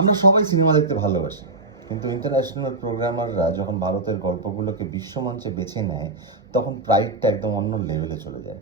আমরা সবাই সিনেমা দেখতে ভালোবাসি, কিন্তু ইন্টারন্যাশনাল প্রোগ্রামাররা যখন ভারতের গল্পগুলোকে বিশ্বমঞ্চে বেছে নেয় তখন প্রাইডটা একদম অন্য লেভেলে চলে যায়।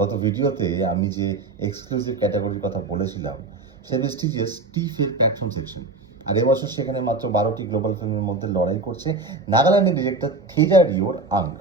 গত ভিডিওতে আমি যে এক্সক্লুসিভ ক্যাটাগরির কথা বলেছিলাম সে প্রেস্টিজিয়াস টিফের প্ল্যাটফর্ম সেকশন, আর এবছর সেখানে মাত্র 12টি গ্লোবাল ফিল্মের মধ্যে লড়াই করছে নাগাল্যান্ডের ডিরেক্টর থেজা রিওর আঙ্ক।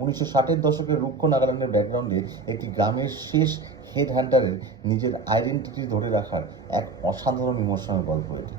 1960-এর দশকের রুক্ষ নাগাল্যান্ডের ব্যাকগ্রাউন্ডে একটি গ্রামের শেষ হেড হ্যান্টারের নিজের আইডেন্টিটি ধরে রাখার এক অসাধারণ ইমোশনাল গল্প এটি।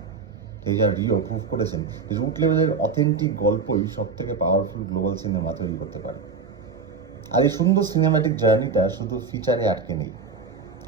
থেজা রিও প্রুভ করেছেন রুট লেভেলের অথেন্টিক গল্পই সব থেকে পাওয়ারফুল গ্লোবাল সিনেমা তৈরি করতে পারে। আর এই সুন্দর সিনেম্যাটিক জার্নিটা শুধু ফিচারে আটকে নেই,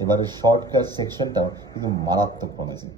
এবারের শর্টকাট সেকশনটাও কিন্তু মারাত্মক প্রমিসিং,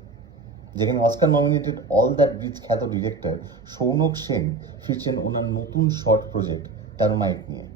যেখানে Oscar nominated all that bridge খ্যাত ডিরেক্টর সৌনক সেন ফিরছেন ওনার নতুন শর্ট প্রজেক্ট টার্মাইট নিয়ে।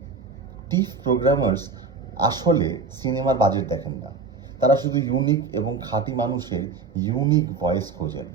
টিফ প্রোগ্রামার্স আসলে সিনেমার বাজেট দেখেন না, তারা শুধু ইউনিক এবং খাঁটি মানুষের ইউনিক ভয়েস খোঁজেন।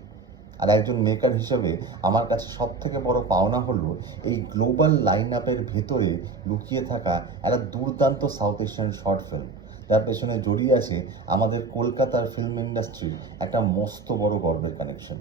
আর একজন মেকার হিসেবে আমার কাছে সব থেকে বড় পাওনা হলো এই গ্লোবাল লাইন আপের ভেতরে লুকিয়ে থাকা একটা দুর্দান্ত সাউথ এশিয়ান শর্ট ফিল্ম, যার পেছনে জড়িয়ে আছে আমাদের কলকাতার ফিল্ম ইন্ডাস্ট্রির একটা মস্ত বড় গর্বের কানেকশন।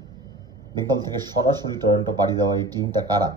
বেঙ্গল থেকে সরাসরি টরন্টো পাড়ি দেওয়া এই টিমটা কারা?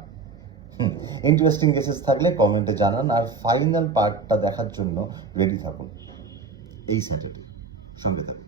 ইন্টারেস্টিং কেসেস থাকলে কমেন্টে জানান, আর ফাইনাল পার্টটা দেখার জন্য রেডি থাকুন এই স্যাটারডে। সঙ্গে থাকুন।